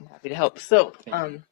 I'm happy to help. So, Thank you.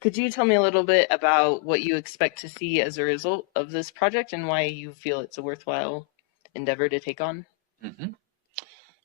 could you tell me a little bit about what you expect to see as a result of this project and why you feel it's a worthwhile endeavor to take on? hmm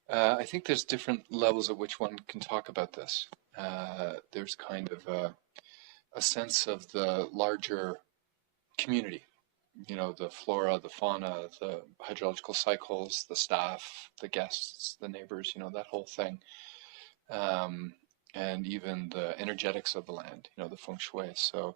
I think there's different levels at which one can talk about this. There's kind of a sense of the larger community, you know, the flora, the fauna, the hydrological cycles, the staff, the guests, the neighbors, you know, that whole thing. Um, and even the energetics of the land, you know, the feng shui. So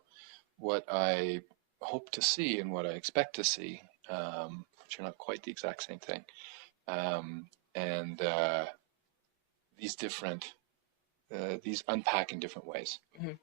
what I hope to see and what I expect to see, which are not quite the exact same thing, um, and these different, these unpack in different ways. Hmm.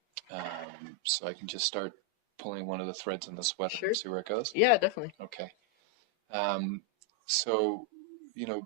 So I can just start pulling one of the threads in the sweater Sure. and see where it goes. Yeah, definitely. Okay. Um, so, you know,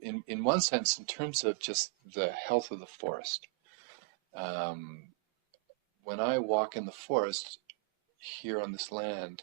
in one sense, in terms of just the health of the forest, um, when I walk in the forest here on this land,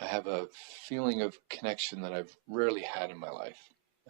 I have a feeling of connection that I've rarely had in my life.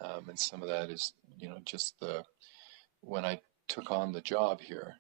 And some of that is, you know, just when I took on the job here,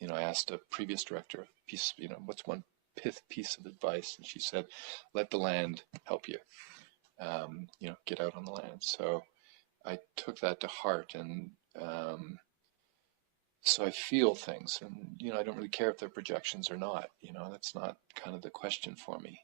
you know, I asked a previous director a piece, you know, what's one piece of advice? And she said, let the land help you, you know, get out on the land. So I took that to heart, and so I feel things, and you know, I don't really care if they're projections or not. You know, that's not kind of the question for me.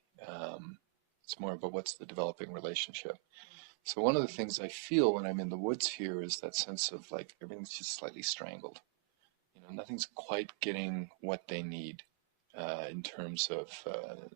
It's more about what's the developing relationship. So one of the things I feel when I'm in the woods here is that sense of like everything's just slightly strangled. You know, nothing's quite getting what they need in terms of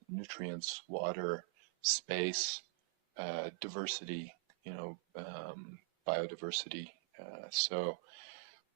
nutrients, water, space, diversity. You know, biodiversity. So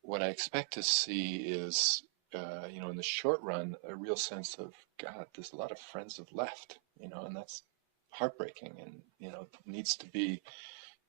what I expect to see is, you know, in the short run, a real sense of, God, there's a lot of friends have left, you know, and that's heartbreaking, and, you know, needs to be,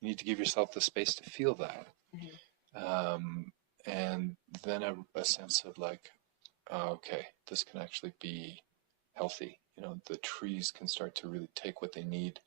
you need to give yourself the space to feel that. Hmm. And then a sense of like, oh, okay, this can actually be healthy. You know, the trees can start to really take what they need.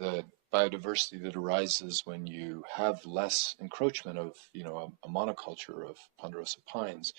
The biodiversity that arises when you have less encroachment of, you know, a monoculture of ponderosa pines,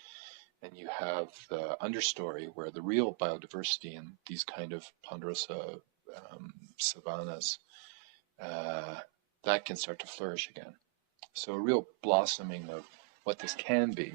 and you have the understory where the real biodiversity in these kind of ponderosa savannas, uh, that can start to flourish again. So a real blossoming of what this can be,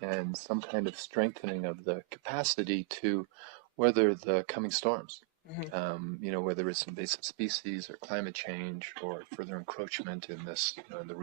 and some kind of strengthening of the capacity to weather the coming storms. Hmm. You know, whether it's invasive species or climate change or further encroachment in this, you know, in um, the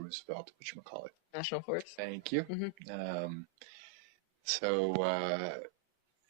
Roosevelt, whatchamacallit. National Forest. Thank you. Hmm. Um, so,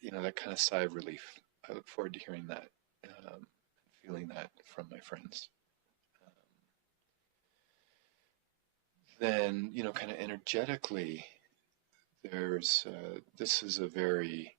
you know, that kind of sigh of relief. I look forward to hearing that, feeling that from my friends. Then, you know, kind of energetically, there's this is a very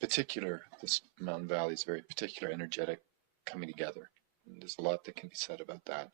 particular. This mountain valley is very particular, energetic coming together. And there's a lot that can be said about that,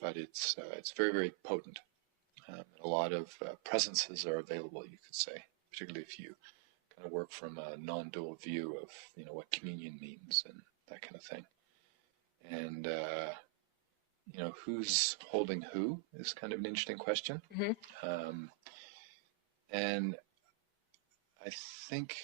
but it's very very potent. A lot of presences are available, you could say, particularly if you kind of work from a non-dual view of, you know, what communion means and that kind of thing. And you know, who's holding who is kind of an interesting question. Hmm. Um, and I think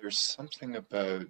there's something about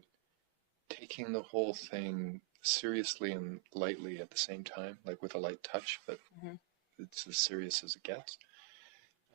taking the whole thing seriously and lightly at the same time, like with a light touch, but Hmm. it's as serious as it gets.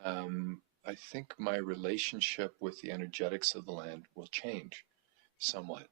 I think my relationship with the energetics of the land will change somewhat,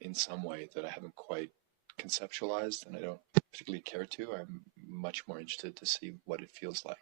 in some way that I haven't quite conceptualized, and I don't particularly care to. I'm much more interested to see what it feels like.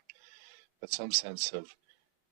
But some sense of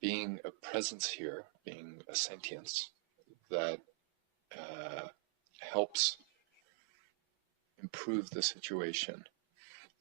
being a presence here, being a sentience that uh, helps improve the situation.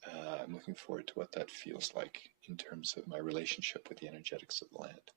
I'm looking forward to what that feels like in terms of my relationship with the energetics of the land.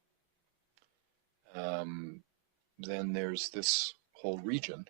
Then there's this whole region,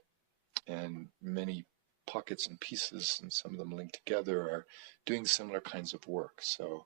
and many pockets and pieces, and some of them linked together, are doing similar kinds of work. So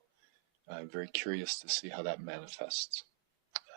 I'm very curious to see how that manifests.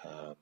Um,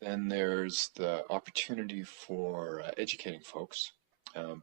then there's the opportunity for educating folks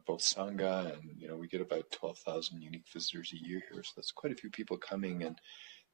both Sangha and, we get about 12,000 unique visitors a year here. So that's quite a few people coming and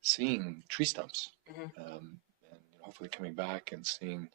seeing tree stumps, and hopefully coming back and seeing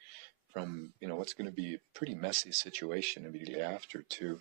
from, what's going to be a pretty messy situation immediately after to,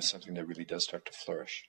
something that really does start to flourish.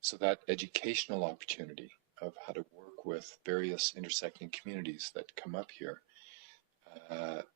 So that educational opportunity of how to work with various intersecting communities that come up here,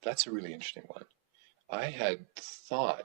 that's a really interesting one. I had thought,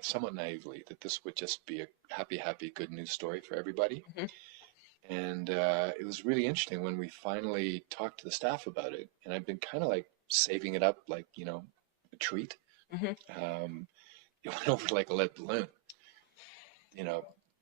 somewhat naively, that this would just be a happy, good news story for everybody. And it was really interesting when we finally talked to the staff about it. And I've been kind of like saving it up like, a treat. It went over like a lead balloon.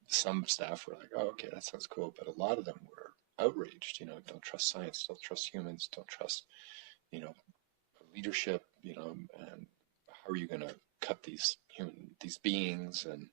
Some staff were like, oh, okay, that sounds cool. But a lot of them were outraged, don't trust science, don't trust humans, don't trust, leadership, and how are you going to cut these beings? And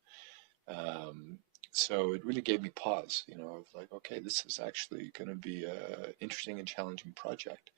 so it really gave me pause, of like, okay, this is actually going to be a interesting and challenging project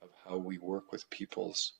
of how we work with people's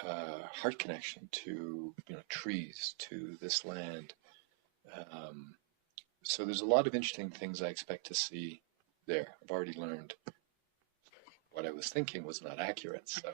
heart connection to, trees, to this land. So there's a lot of interesting things I expect to see there. I've already learned what I was thinking was not accurate. So,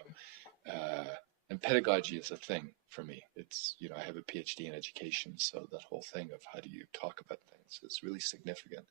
and pedagogy is a thing for me. It's, I have a PhD in education, so that whole thing of how do you talk about things is really significant,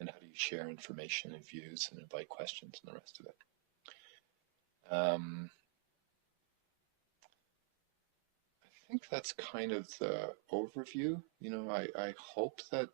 and how do you share information and views and invite questions and the rest of it. I think that's kind of the overview. I hope that,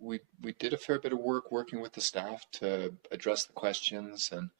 we did a fair bit of work working with the staff to address the questions, and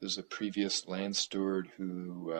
there's a previous land steward who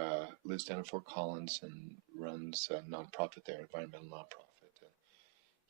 lives down in Fort Collins and runs a nonprofit there, environmental nonprofit. And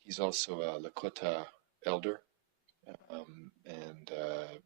he's also a Lakota elder, and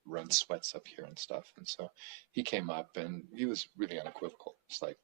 runs sweats up here and stuff. And so he came up and he was really unequivocal. It's like,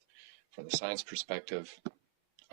from the science perspective,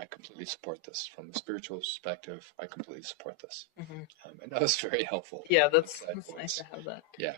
I completely support this. From the spiritual perspective, I completely support this. And that was very helpful. Yeah, that's nice to have that. Yeah.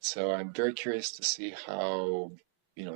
So I'm very curious to see how,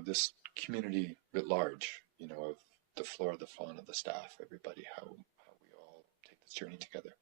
this community writ large, of the flora, the fauna, the staff, everybody, how we all take this journey together.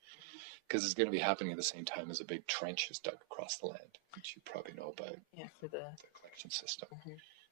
Because it's going to be happening at the same time as a big trench is dug across the land, which you probably know about. Yeah, for the collection system.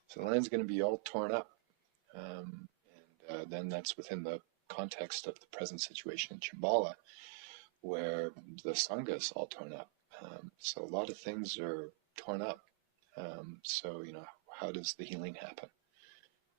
So the land's going to be all torn up. And then that's within the context of the present situation in Shambhala, where the Sangha is all torn up. So a lot of things are torn up. So, how does the healing happen?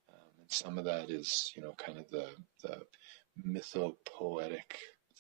And some of that is, kind of the mythopoetic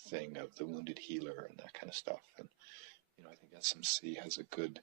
thing of the wounded healer and that kind of stuff. And, I think SMC has a good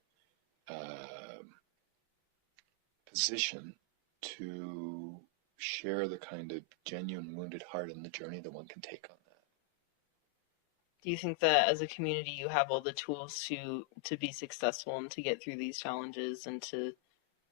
position to share the kind of genuine wounded heart and the journey that one can take on that. Do you think that as a community you have all the tools to be successful and to get through these challenges and to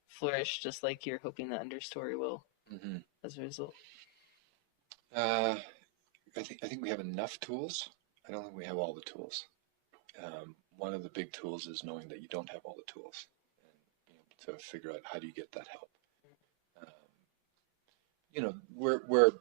flourish, just like you're hoping the Understory will as a result? I think we have enough tools. I don't think we have all the tools. One of the big tools is knowing that you don't have all the tools, and being able to figure out how do you get that help. We're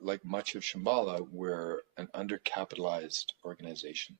like much of Shambhala, we're an undercapitalized organization,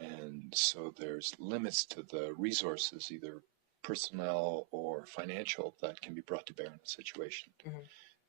and so there's limits to the resources, either personnel or financial, that can be brought to bear in a situation.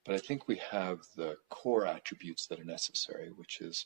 But I think we have the core attributes that are necessary, which is,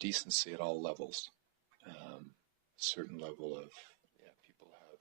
decency at all levels. Certain level of, people have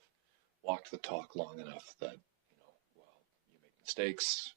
walked the talk long enough that, you make mistakes,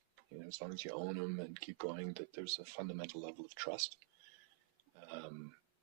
as long as you own them and keep going, that there's a fundamental level of trust.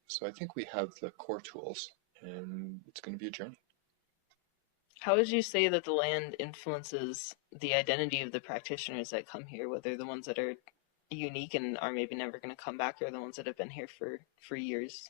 So I think we have the core tools, and it's going to be a journey. How would you say that the land influences the identity of the practitioners that come here, whether the ones that are unique and are maybe never going to come back, or the ones that have been here for years?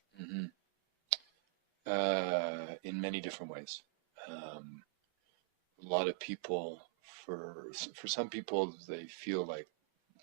In many different ways. A lot of people, for some people, they feel like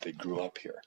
they grew up here,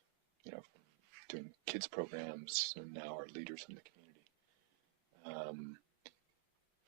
doing kids programs, and now are leaders in the community.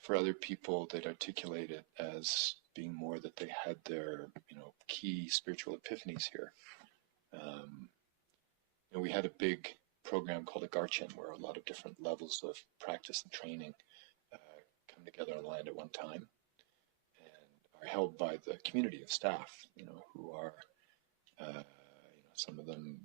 For other people, they'd articulate it as, being more that they had their, key spiritual epiphanies here. We had a big program called a Garchen, where a lot of different levels of practice and training come together on land at one time and are held by the community of staff, who are, some of them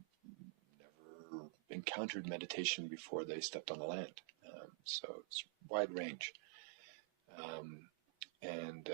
never encountered meditation before they stepped on the land. So it's a wide range. And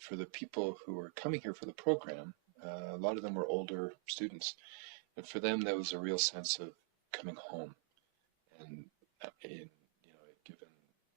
for the people who were coming here for the program, a lot of them were older students. And for them, there was a real sense of coming home. And, given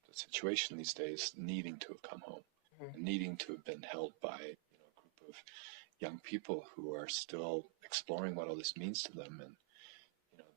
the situation these days, needing to have come home, and needing to have been held by a group of young people who are still exploring what all this means to them. And,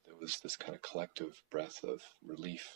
there was this kind of collective breath of relief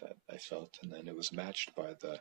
that I felt. And then it was matched by the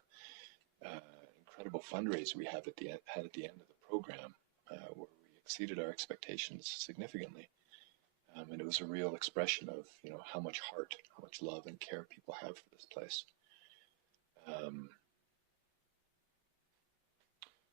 incredible fundraiser we had at the end of the program, where we exceeded our expectations significantly. And it was a real expression of, how much heart, how much love and care people have for this place.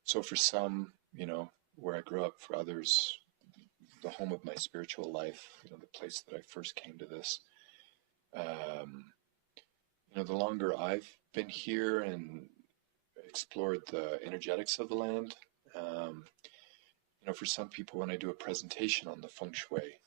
So for some, where I grew up, for others, the home of my spiritual life, the place that I first came to this, the longer I've been here and explored the energetics of the land, for some people, when I do a presentation on the feng shui,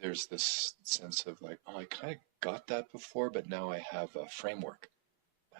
there's this sense of like, oh, I kind of got that before, but now I have a framework,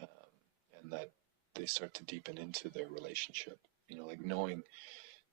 and that they start to deepen into their relationship, like knowing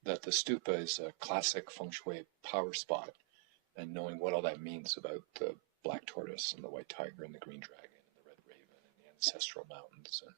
that the stupa is a classic feng shui power spot, and knowing what all that means about the black tortoise and the white tiger and the green dragon and the red raven and the ancestral mountains and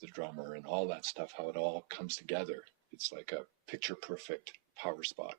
the drummer and all that stuff, how it all comes together. It's like a picture perfect power spot.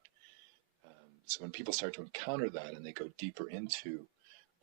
So when people start to encounter that and they go deeper into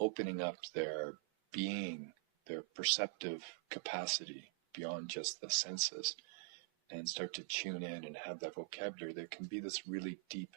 opening up their being, their perceptive capacity beyond just the senses, and start to tune in and have that vocabulary, there can be this really deep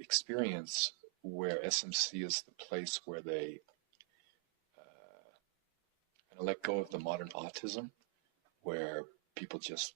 experience where SMC is the place where they kind of let go of the modern autism, where people just,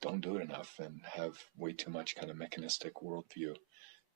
don't do it enough and have way too much kind of mechanistic worldview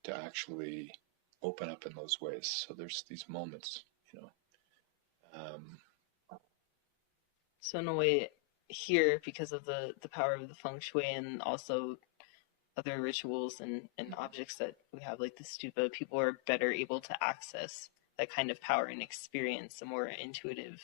to actually open up in those ways. So there's these moments, So in a way, here, because of the power of the feng shui and also other rituals and objects that we have, like the stupa, people are better able to access that kind of power and experience a more intuitive,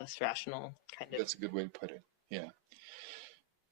less rational kind of. That's a good way to put it. Yeah.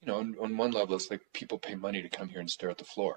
On one level, it's like people pay money to come here and stare at the floor,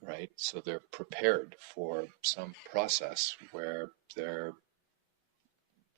right? So they're prepared for some process where they're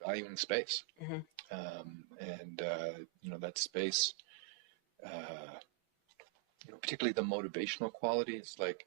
valuing space. That space, particularly the motivational quality, it's like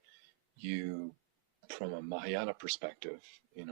you, from a Mahayana perspective, your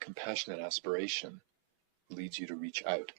compassionate aspiration leads you to reach out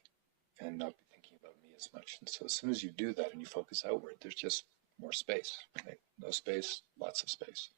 and not be thinking about me as much. And so as soon as you do that and you focus outward, there's just more space, right? No space, lots of space.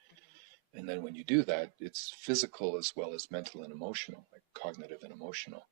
And then when you do that, it's physical as well as mental and emotional, like cognitive and emotional.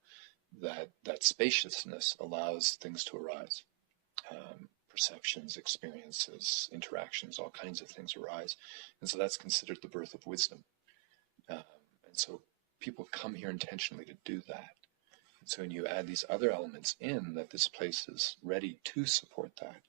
That spaciousness allows things to arise. Perceptions, experiences, interactions, all kinds of things arise. And so that's considered the birth of wisdom. And so people come here intentionally to do that. And so when you add these other elements in, that this place is ready to support that,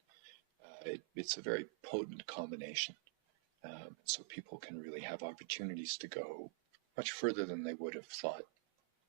it's a very potent combination. So people can really have opportunities to go much further than they would have thought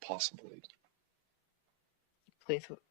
possibly.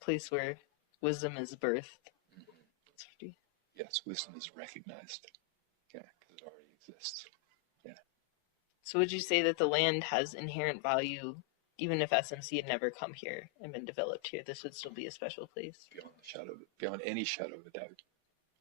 Place where wisdom is birthed. Yes, wisdom is recognized. Yeah, because it already exists. Yeah. So would you say that the land has inherent value, even if SMC had never come here and been developed here? This would still be a special place? Beyond any shadow of a doubt.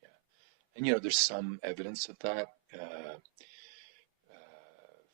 Yeah. And there's some evidence of that.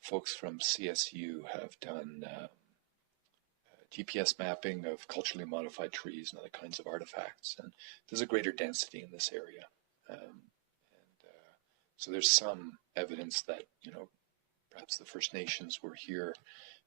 Folks from CSU have done GPS mapping of culturally modified trees and other kinds of artifacts, and there's a greater density in this area. So there's some evidence that, perhaps the First Nations were here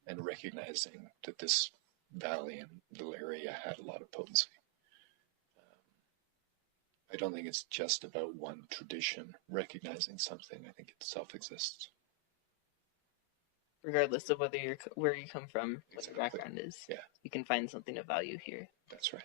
and recognizing that this valley and little area had a lot of potency. I don't think it's just about one tradition recognizing something. I think it self-exists. Regardless of where you come from, what your Exactly. background is, Yeah, you can find something of value here. that's right.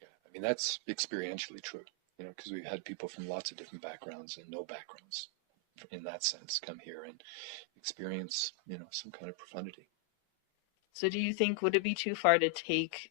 Yeah, I mean that's experientially true. Because we've had people from lots of different backgrounds and no backgrounds in that sense come here and experience, some kind of profundity. So, do you think would it be too far to take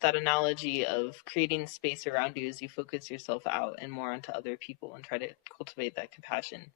that analogy of creating space around you as you focus yourself out and more onto other people and try to cultivate that compassion?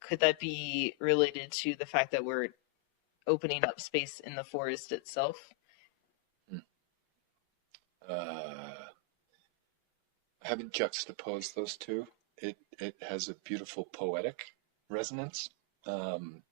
Could that be related to the fact that we're opening up space in the forest itself? Hmm. Uh, I haven't juxtaposed those two. It has a beautiful poetic resonance. Um,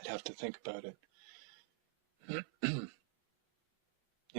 I'd have to think about it.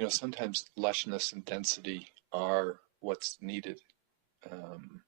Sometimes lushness and density are what's needed. Um,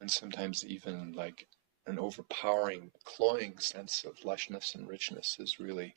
and sometimes even like an overpowering, cloying sense of lushness and richness is really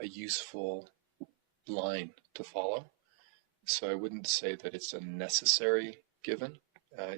a useful line to follow. So I wouldn't say that it's a necessary given,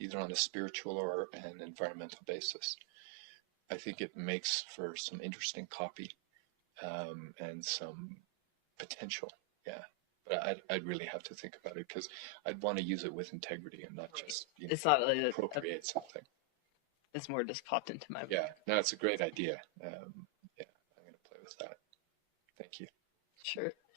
either on a spiritual or an environmental basis. I think it makes for some interesting copy and some potential. Yeah. But I'd really have to think about it because I'd want to use it with integrity and not Right. just, It's not appropriate something. it's more just popped into my mind. Yeah, no, it's a great idea. Yeah, I'm going to play with that. Thank you. Sure.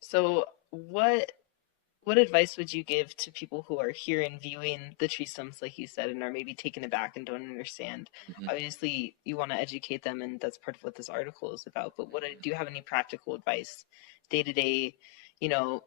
So, what advice would you give to people who are here and viewing the tree stumps, like you said, and are maybe taken aback and don't understand? Hmm. Obviously, you want to educate them, and that's part of what this article is about. But do you have any practical advice, day to day, you know,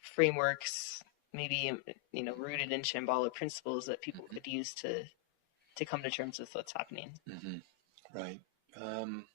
frameworks, maybe rooted in Shambhala principles that people Hmm. could use to come to terms with what's happening? Hmm. Right. Um,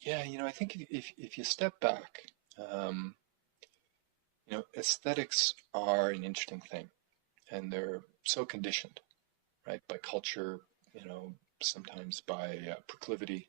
yeah, I think if you step back, um, aesthetics are an interesting thing, and they're so conditioned, right, by culture, sometimes by proclivity.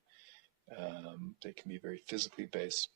They can be very physically based.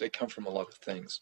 They come from a lot of things,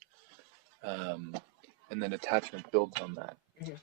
um, and then attachment builds on that. Mm-hmm.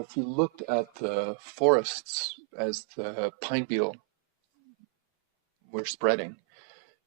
If you looked at the forests as the pine beetle were spreading,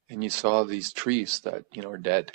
and you saw these trees that are dead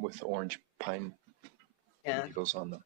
with orange pine Yeah. needles on them,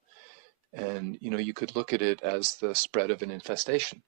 and you could look at it as the spread of an infestation,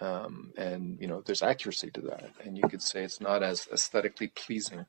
and there's accuracy to that, and you could say it's not as aesthetically pleasing,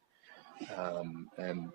and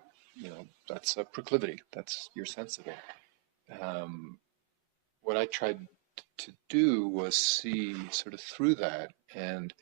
that's a proclivity. That's your sense of it. What I tried to do was see sort of through that, and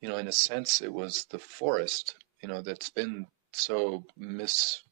in a sense, it was the forest, that's been so misused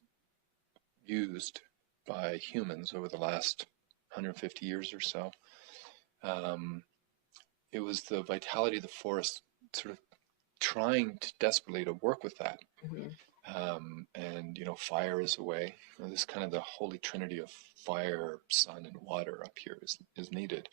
by humans over the last 150 years or so. Um, it was the vitality of the forest sort of trying to desperately to work with that. Mm-hmm. And fire is a way. This kind of the holy trinity of fire, sun, and water up here is needed.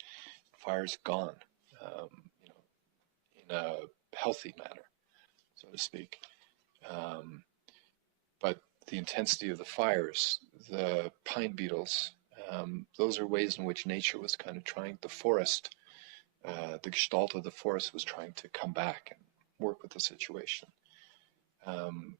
Fire's gone, um, you know, in a healthy manner, so to speak. Um, but the intensity of the fires, the pine beetles, those are ways in which nature was kind of trying, the forest, the gestalt of the forest was trying to come back and work with the situation. Um,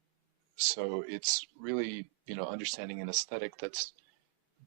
so it's really, understanding an aesthetic that's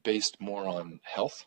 based more on health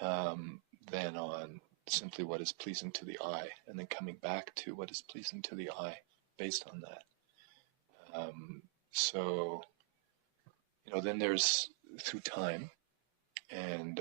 than on simply what is pleasing to the eye, and then coming back to what is pleasing to the eye based on that. So then there's through time, and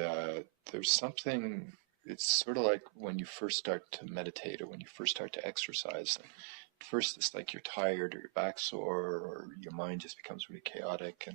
there's something. It's sort of like when you first start to meditate or when you first start to exercise. At first, it's like you're tired or your back's sore or your mind just becomes really chaotic,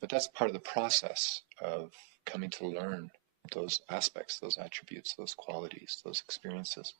but that's part of the process of coming to learn those aspects, those attributes, those qualities, those experiences.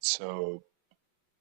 So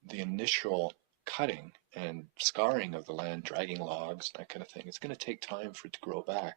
the initial cutting and scarring of the land, dragging logs, that kind of thing, it's going to take time for it to grow back.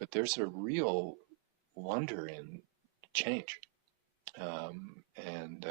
But there's a real wonder in change. And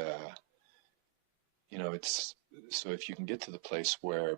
it's so if you can get to the place where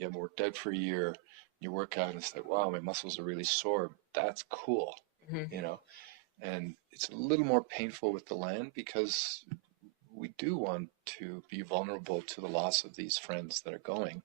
you haven't worked out for a year, you work out and it's like, wow, my muscles are really sore. That's cool, Mm-hmm. you know. And it's a little more painful with the land because we do want to be vulnerable to the loss of these friends that are going.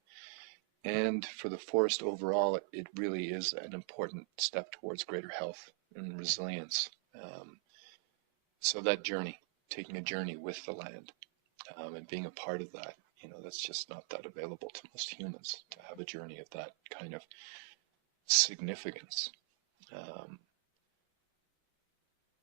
And for the forest overall, it really is an important step towards greater health and resilience. So that journey, taking a journey with the land, and being a part of that, that's just not that available to most humans to have a journey of that kind of significance. Um,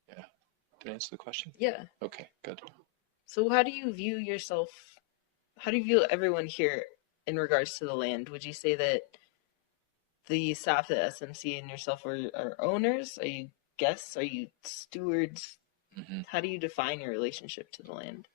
yeah. Did I answer the question? Yeah. Okay, good. So how do you view yourself? How do you view everyone here in regards to the land? Would you say that the staff at SMC and yourself are owners? Are you guests? Are you stewards? Hmm. How do you define your relationship to the land?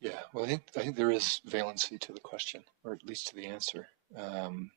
Yeah, well, I think there is valency to the question, or at least to the answer. Um,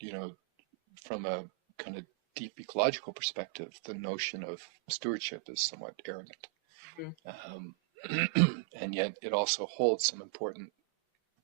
you know, from a kind of deep ecological perspective, the notion of stewardship is somewhat arrogant. Mm-hmm. And yet it also holds some important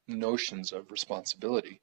notions of responsibility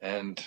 and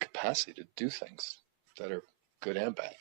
capacity to do things that are good and bad.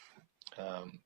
Um,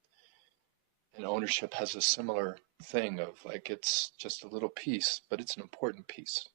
and ownership has a similar thing of like it's just a little piece, but it's an important piece.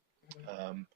Um,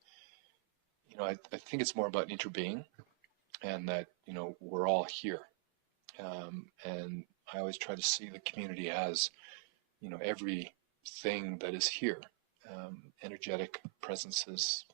I think it's more about interbeing and that, we're all here. And I always try to see the community as, everything that is here, energetic presences,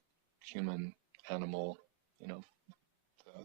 human, animal, you know,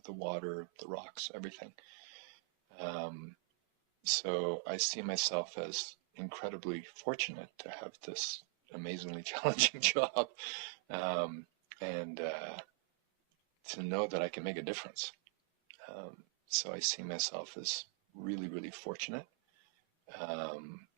the water, the rocks, everything. Um, so I see myself as incredibly fortunate to have this amazingly challenging job, um, and to know that I can make a difference. Um, so I see myself as really, really fortunate.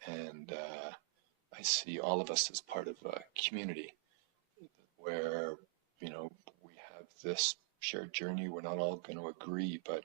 And I see all of us as part of a community where, we have this shared journey. We're not all going to agree, but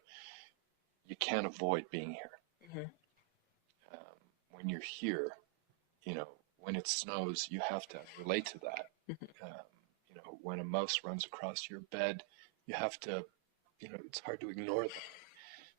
you can't avoid being here. Mm-hmm. When you're here, when it snows, you have to relate to that. When a mouse runs across your bed, you have to, it's hard to ignore that.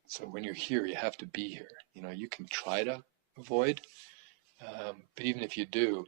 So when you're here, you have to be here. You can try to avoid, but even if you do,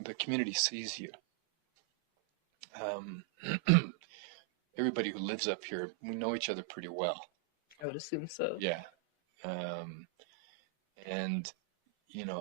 the community sees you. Um, Everybody who lives up here, we know each other pretty well. I would assume so. Yeah. Um, and,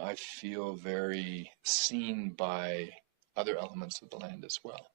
I feel very seen by other elements of the land as well.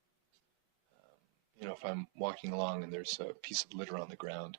If I'm walking along and there's a piece of litter on the ground,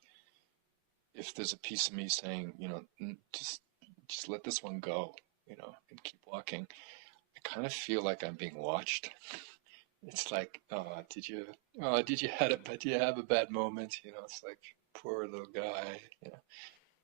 if there's a piece of me saying, just let this one go, and keep walking, I kind of feel like I'm being watched. It's like, did you have a bad moment? It's like, poor little guy.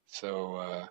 So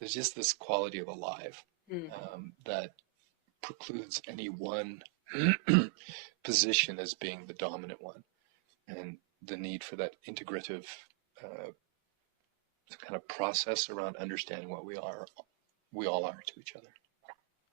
there's just this quality of alive, Mm-hmm. that precludes any one position as being the dominant one, and the need for that integrative uh, kind of process around understanding what we all are to each other.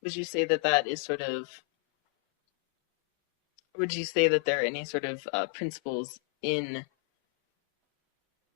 Would you say that that is sort of would you say that there are any sort of principles in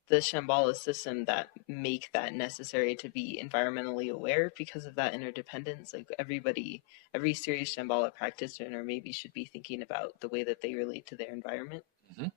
the Shambhala system that make that necessary to be environmentally aware because of that interdependence? Like every serious Shambhala practitioner maybe should be thinking about the way that they relate to their environment. Mm-hmm.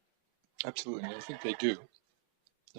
Absolutely, I think they do.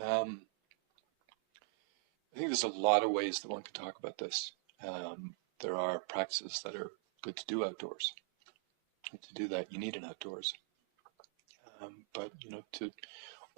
Um, I think there's a lot of ways that one can talk about this. There are practices that are good to do outdoors. To do that, you need an outdoors. But to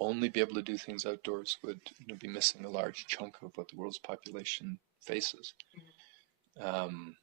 only be able to do things outdoors would be missing a large chunk of what the world's population faces. Um,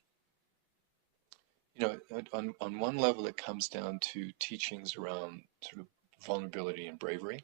on one level, it comes down to teachings around sort of vulnerability and bravery,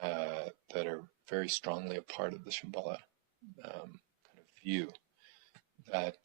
that are very strongly a part of the Shambhala kind of view. That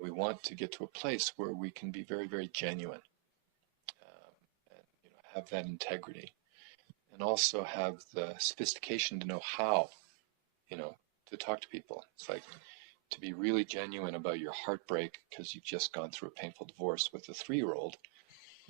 we want to get to a place where we can be very, very genuine, and have that integrity, and also have the sophistication to know how, to talk to people. It's like to be really genuine about your heartbreak because you've just gone through a painful divorce with a 3-year-old.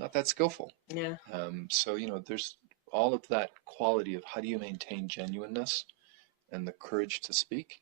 not that skillful. Yeah. So, there's all of that quality of how do you maintain genuineness and the courage to speak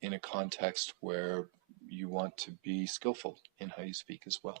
in a context where you want to be skillful in how you speak as well.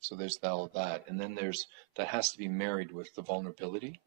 So there's all of that. And then that has to be married with the vulnerability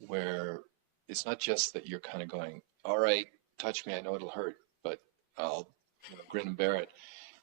where it's not just that you're kind of going, all right, touch me, I know it'll hurt, but I'll grin and bear it.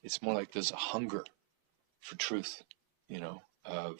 It's more like there's a hunger for truth, of,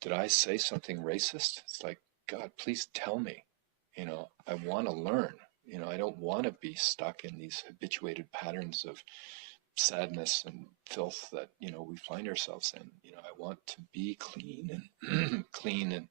did I say something racist? It's like, God, please tell me. I want to learn. I don't want to be stuck in these habituated patterns of sadness and filth that, we find ourselves in. I want to be clean and clean and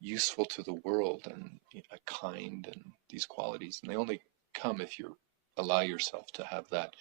useful to the world and kind and these qualities. And they only come if you allow yourself to have that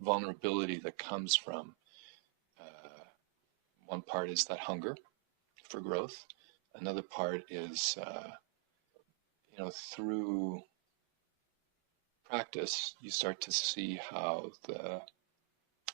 vulnerability that comes from one part is that hunger for growth. Another part is, through practice, you start to see how the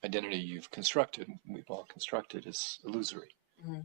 identity you've constructed, we've all constructed, is illusory. Mm-hmm.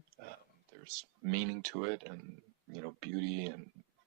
There's meaning to it and, beauty and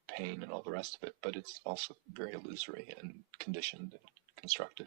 pain and all the rest of it, but it's also very illusory and conditioned and constructed.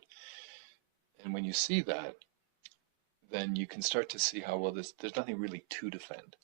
And when you see that, then you can start to see how, well, there's nothing really to defend,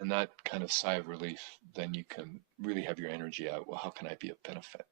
and that kind of sigh of relief, then you can really have your energy out. Well, how can I be of benefit?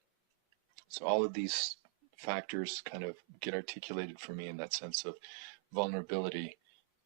So all of these factors kind of get articulated for me in that sense of vulnerability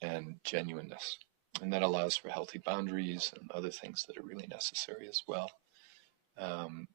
and genuineness. And that allows for healthy boundaries and other things that are really necessary as well.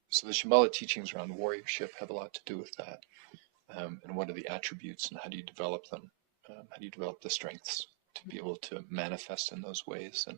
So the Shambhala teachings around warriorship have a lot to do with that. And what are the attributes and how do you develop them? How do you develop the strengths to be able to manifest in those ways, and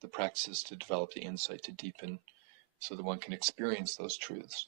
the practices to develop the insight to deepen so that one can experience those truths.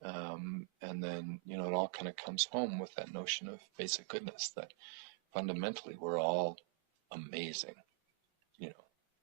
And then, it all kind of comes home with that notion of basic goodness, that fundamentally we're all amazing,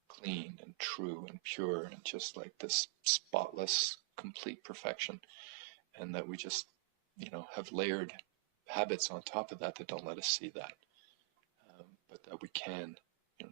clean and true and pure and just like this spotless, complete perfection. And that we just, have layered habits on top of that don't let us see that. But that we can,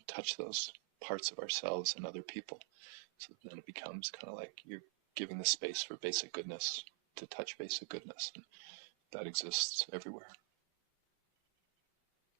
touch those parts of ourselves and other people. So then it becomes kind of like you're giving the space for basic goodness to touch basic goodness. And that exists everywhere.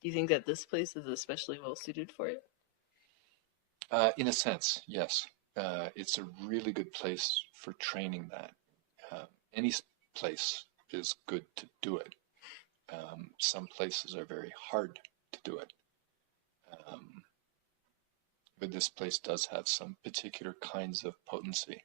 Do you think that this place is especially well suited for it? In a sense, yes. It's a really good place for training that. Any place is good to do it. Some places are very hard to do it. But this place does have some particular kinds of potency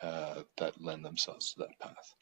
that lend themselves to that path.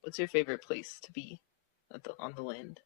What's your favorite place to be on the land?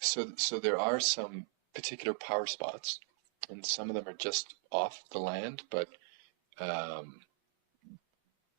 So there are some particular power spots, and some of them are just off the land, but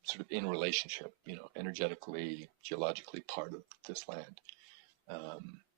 sort of in relationship, energetically, geologically part of this land,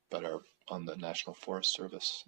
but are on the National Forest Service.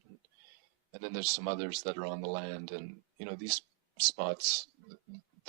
And then there's some others that are on the land, and these spots,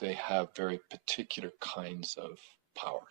they have very particular kinds of power.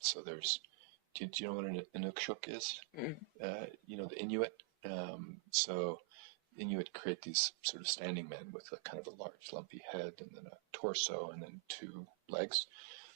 So there's, do you know what an Inukshuk is? Mm. The Inuit. So Inuit create these sort of standing men with a kind of a large lumpy head and then a torso and then two legs.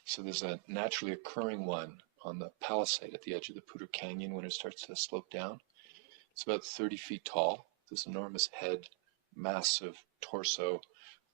So there's a naturally occurring one on the palisade at the edge of the Poudre Canyon when it starts to slope down. It's about 30 feet tall, this enormous head, massive torso,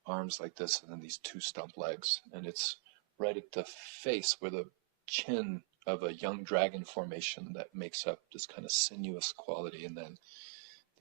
arms like this, and then these two stump legs. And it's right at the face where the chin of a young dragon formation that makes up this kind of sinuous quality, and then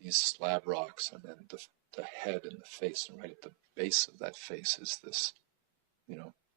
these slab rocks, and then the head and the face, and right at the base of that face is this,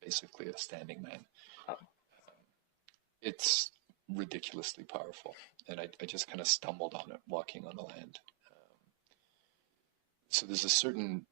basically a standing man. It's ridiculously powerful, and I just kind of stumbled on it walking on the land. So there's a certain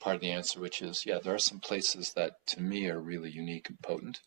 part of the answer, which is, yeah, there are some places that to me are really unique and potent.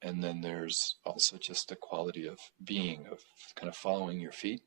And then there's also just the quality of being, of kind of following your feet,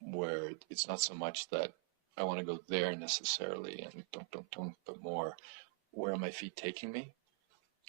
where it's not so much that I want to go there necessarily and don't, but more, where are my feet taking me?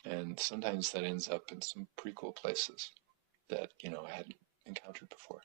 And sometimes that ends up in some pretty cool places that, I hadn't encountered before.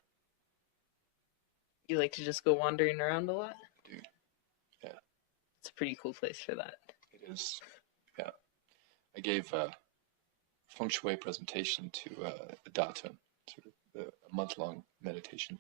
You like to just go wandering around a lot? Dude, yeah. It's a pretty cool place for that. It is, yeah. I gave a feng shui presentation to a datin, sort of a month-long meditation,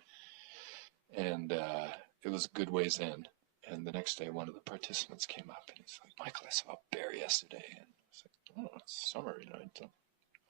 and it was a good ways in. And the next day, one of the participants came up and he's like, "Michael, I saw a bear yesterday." And I was like, "Oh, it's summer, I don't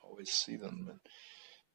always see them." And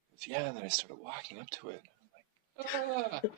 he goes, "Yeah." And then I started walking up to it. And I'm like, "Ah!"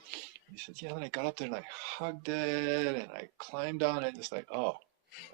He said, "Yeah." Then I got up there and I hugged it and I climbed on it. Just like, oh,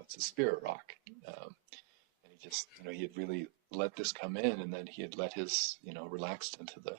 it's a spirit rock. And he just, he had really let this come in, and then he had let his, relaxed into the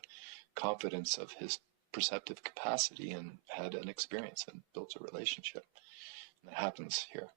confidence of his perceptive capacity and had an experience and built a relationship. And that happens here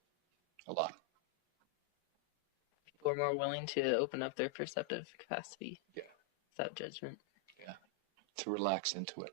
a lot. People are more willing to open up their perceptive capacity Yeah. without judgment. Yeah. To relax into it,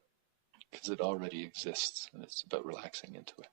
because it already exists, and it's about relaxing into it.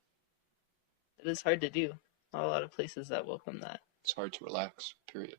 It is hard to do. Not a lot of places that welcome that. It's hard to relax, period.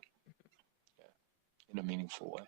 Yeah. In a meaningful way.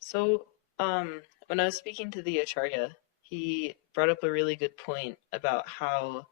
So, when I was speaking to the Acharya, he brought up a really good point about how,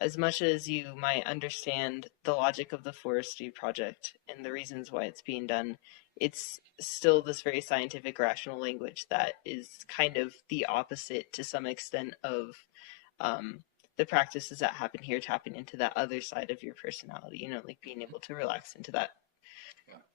as much as you might understand the logic of the forestry project and the reasons why it's being done, it's still this very scientific, rational language that is kind of the opposite to some extent of the practices that happen here, tapping into that other side of your personality, like being able to relax into that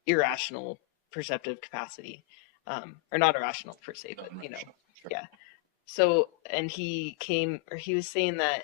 irrational perceptive capacity. Or not irrational per se, but sure. yeah. So, and he was saying that,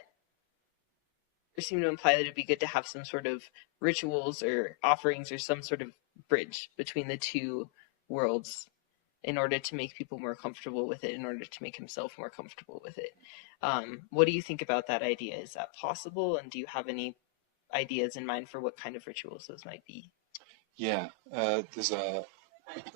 or seemed to imply that it'd be good to have some sort of rituals or offerings or some sort of bridge between the two worlds in order to make people more comfortable with it, in order to make himself more comfortable with it. What do you think about that idea? Is that possible? And do you have any ideas in mind for what kind of rituals those might be? Yeah,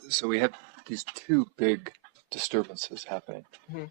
so we have these two big disturbances happening. Mm-hmm.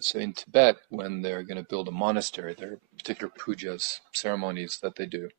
So in Tibet, when they're going to build a monastery, there are particular pujas, ceremonies that they do.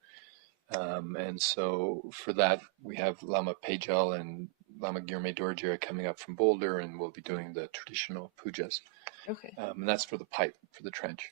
And so for that, we have Lama Pejal and Lama Gyurme Dorje coming up from Boulder, and we'll be doing the traditional pujas. Okay. And that's for the pipe, for the trench.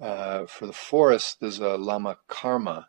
For the forest, there's a Lama Karma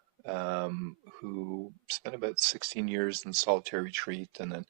who spent about 16 years in solitary retreat, and then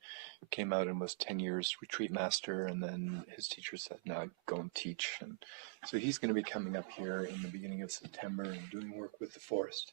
came out and was 10 years retreat master, and then his teacher said, "Now go and teach." And so he's going to be coming up here in the beginning of September and doing work with the forest.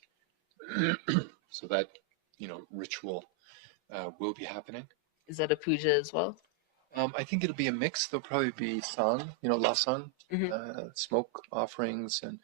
So that, ritual will be happening. Is that a puja as well? I think it'll be a mix. There'll probably be sang, lasang, Mm-hmm. smoke offerings, and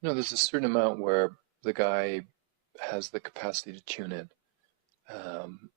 there's a certain amount where the guy has the capacity to tune in,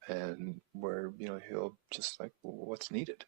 and where he'll just like, well, what's needed.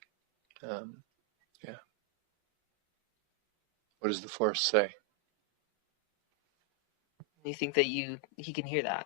Yeah. What does the forest say? You think that he can hear that?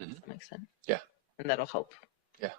Mm-hmm. Does that make sense? Yeah. And that'll help. Yeah.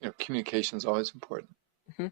Yeah. Communication is always important. Mm-hmm.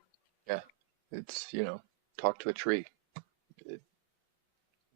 Yeah. It's, talk to a tree.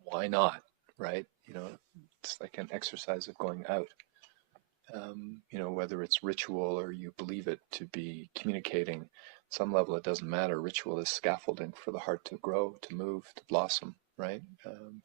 Why not? Right? It's like an exercise of going out. Whether it's ritual or you believe it to be communicating, some level it doesn't matter. Ritual is scaffolding for the heart to grow, to move, to blossom, right?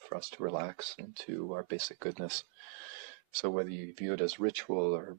For us to relax into our basic goodness. So whether you view it as ritual or,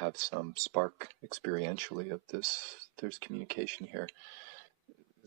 have some spark experientially of this, there's communication here.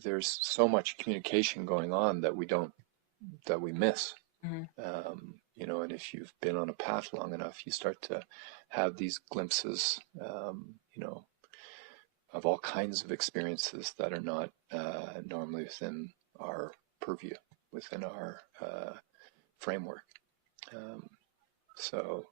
There's so much communication going on that we miss. Mm-hmm. And if you've been on a path long enough, you start to have these glimpses, of all kinds of experiences that are not normally within our purview, within our framework. So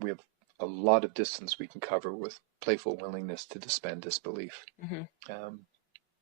we have a lot of distance we can cover with playful willingness to suspend disbelief,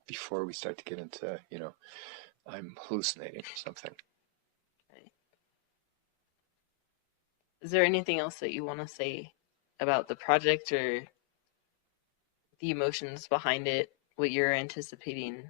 before we start to get into, I'm hallucinating or something. Is there anything else that you want to say about the project or the emotions behind it, what you're anticipating?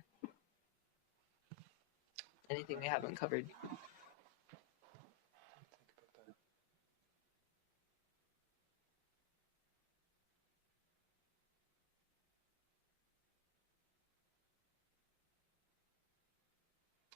Anything we haven't covered?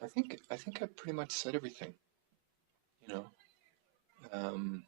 I think I pretty much said everything, you know. Um,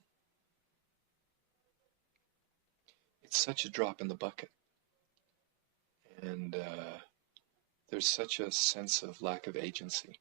it's such a drop in the bucket, and there's such a sense of lack of agency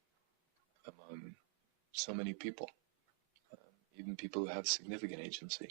among so many people, even people who have significant agency.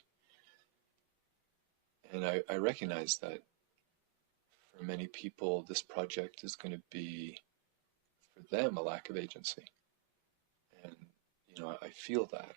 And I recognize that for many people, this project is going to be, for them, a lack of agency. And, I feel that.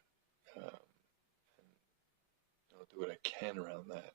And I'll do what I can around that.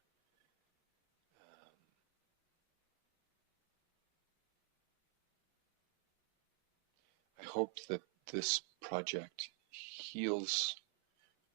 I hope that this project heals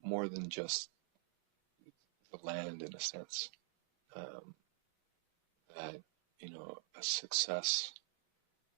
more than just the land, in a sense. Um, that, a success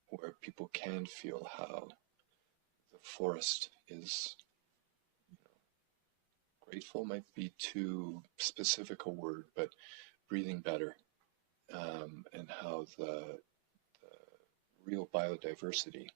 where people can feel how the forest is, grateful might be too specific a word, but breathing better, and how the real biodiversity,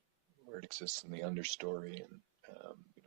where it exists in the understory and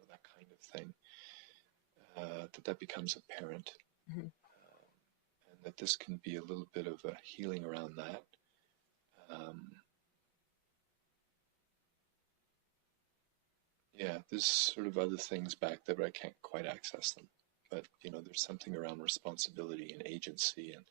that kind of thing, that becomes apparent, Mm-hmm. and that this can be a little bit of a healing around that. Yeah, there's sort of other things back there, but I can't quite access them. But there's something around responsibility and agency and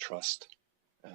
trust, and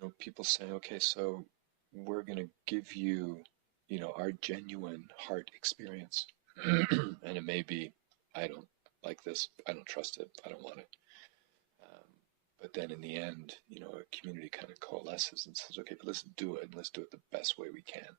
kind of people saying, okay, so we're going to give you, our genuine heart experience, and it may be, I don't like this, I don't trust it, I don't want it. But then in the end, a community kind of coalesces and says, okay, but let's do it, and let's do it the best way we can.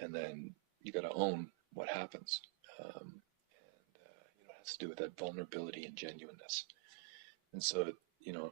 And then you got to own what happens. And it has to do with that vulnerability and genuineness. And so, in a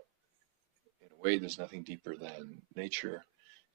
way, there's nothing deeper than nature.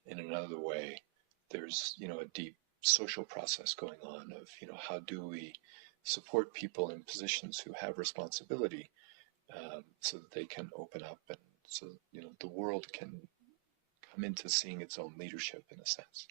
In another way, there's, a deep social process going on of, how do we support people in positions who have responsibility, so that they can open up, and so, the world can come into seeing its own leadership, in a sense.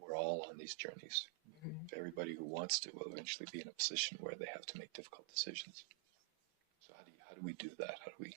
We're all on these journeys. Mm-hmm. Everybody who wants to will eventually be in a position where they have to make difficult decisions. So how do we do that? How do we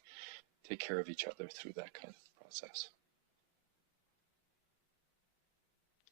take care of each other through that kind of process?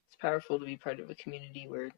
It's powerful to be part of a community where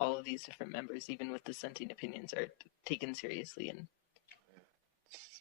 all of these different members, even with dissenting opinions, are taken seriously. And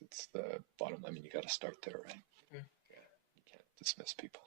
it's the bottom. I mean, you got to start there, right? Mm-hmm. Yeah, you can't dismiss people,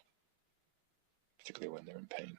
particularly when they're in pain.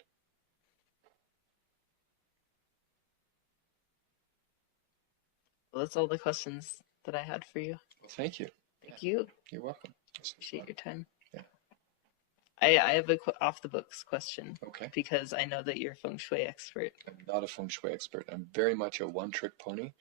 Well, that's all the questions that I had for you. Well, thank you. Thank you. You're welcome. Appreciate your time. Yeah. I have a off the books question. Okay. Because I know that you're a feng shui expert. I'm not a feng shui expert. I'm very much a one-trick pony.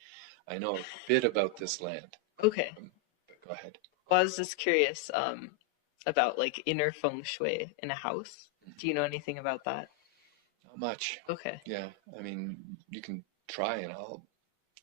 I know a bit about this land. Okay. But go ahead. Well, I was just curious about like inner feng shui in a house. Mm-hmm. Do you know anything about that? Not much. Okay. Yeah. I mean, you can try, and I'll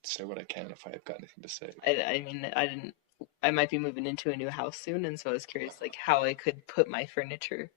say what I can if I've got anything to say. I mean, I might be moving into a new house soon, and so I was curious, like, how I could put my furniture.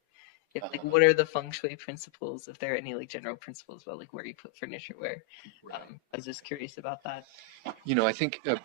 If, like, what are the feng shui principles? If there are any, like, general principles about, like, where you put furniture where. Right. I was just curious about that. I think a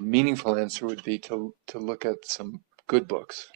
meaningful answer would be to look at some good books.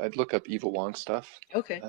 I'd look up Eva Wong stuff. Okay.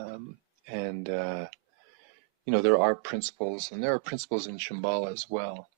And there are principles, and there are principles in Shambhala as well,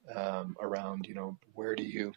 around, where do you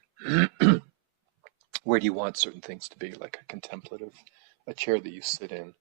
where do you want certain things to be, like a chair that you sit in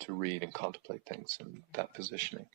to read and contemplate things, and that positioning.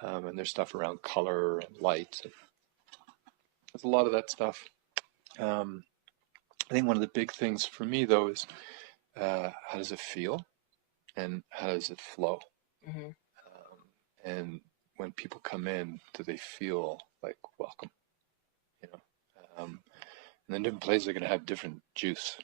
And there's stuff around color and light. There's a lot of that stuff. I think one of the big things for me, though, is how does it feel, and how does it flow? Mm-hmm. And when people come in, do they feel like welcome? And then different places are going to have different juice.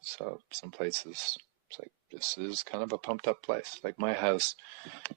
So some places It's like, this is kind of a pumped up place. Like my house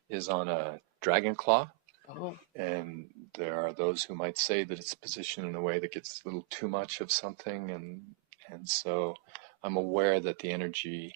is on a dragon claw, Oh, and there are those who might say that it's positioned in a way that gets a little too much of something, and so I'm aware that the energy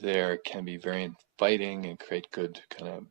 there can be very inviting and create good kind of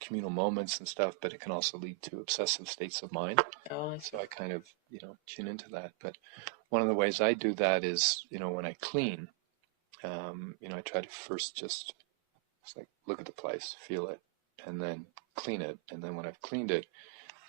communal moments and stuff, but it can also lead to obsessive states of mind. oh, So I kind of, tune into that. But one of the ways I do that is, when I clean, I try to first just like look at the place, feel it, and then clean it. And then when I've cleaned it,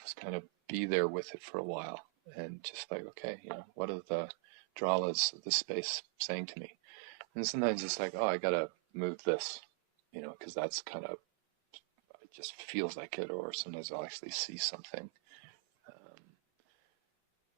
just kind of be there with it for a while and just like, okay, what are the dralas of this space saying to me? And sometimes it's like, oh, I gotta move this, because that's kind of, it just feels like it, or sometimes I'll actually see something. Um,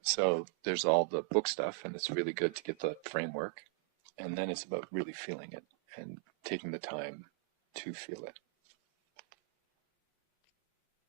so there's all the book stuff, and it's really good to get the framework. And then it's about really feeling it and taking the time to feel it.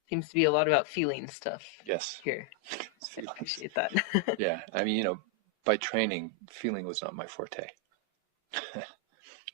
seems to be a lot about feeling stuff Yes. here. It's I feelings. appreciate that. Yeah. I mean, by training, feeling was not my forte.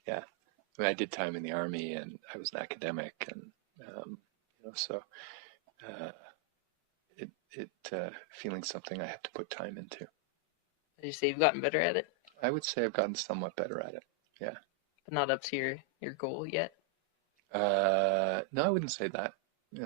Yeah. I mean, I did time in the army and I was an academic, and, so uh, feeling something I have to put time into. Did you say you've gotten better at it? I would say I've gotten somewhat better at it. Yeah. But not up to your goal yet? No, I wouldn't say that.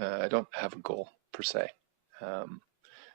I don't have a goal per se. Um,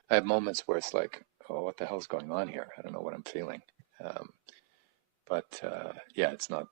I have moments where it's like, oh, what the hell's going on here? I don't know what I'm feeling. Um, but yeah, it's not.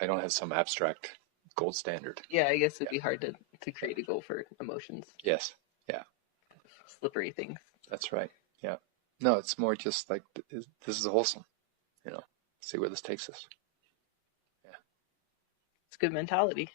I don't have some abstract gold standard. Yeah, I guess it'd Yeah. be hard to create a goal for emotions. Yes. Yeah. Slippery things. That's right. Yeah. No, it's more just like this is wholesome. See where this takes us. Yeah. It's good mentality.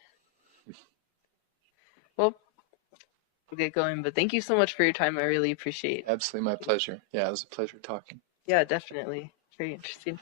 Well, we'll get going, but thank you so much for your time. I really appreciate. Absolutely my pleasure. Yeah, it was a pleasure talking. Yeah, definitely. Very interesting.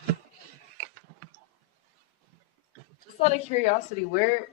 Just out of curiosity, where's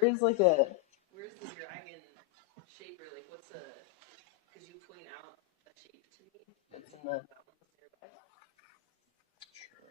like where's the dragon shape, or like what's a, could you point out a shape to me that's in the mountains nearby? Sure.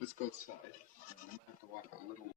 Let's go outside. I'm gonna have to walk a little.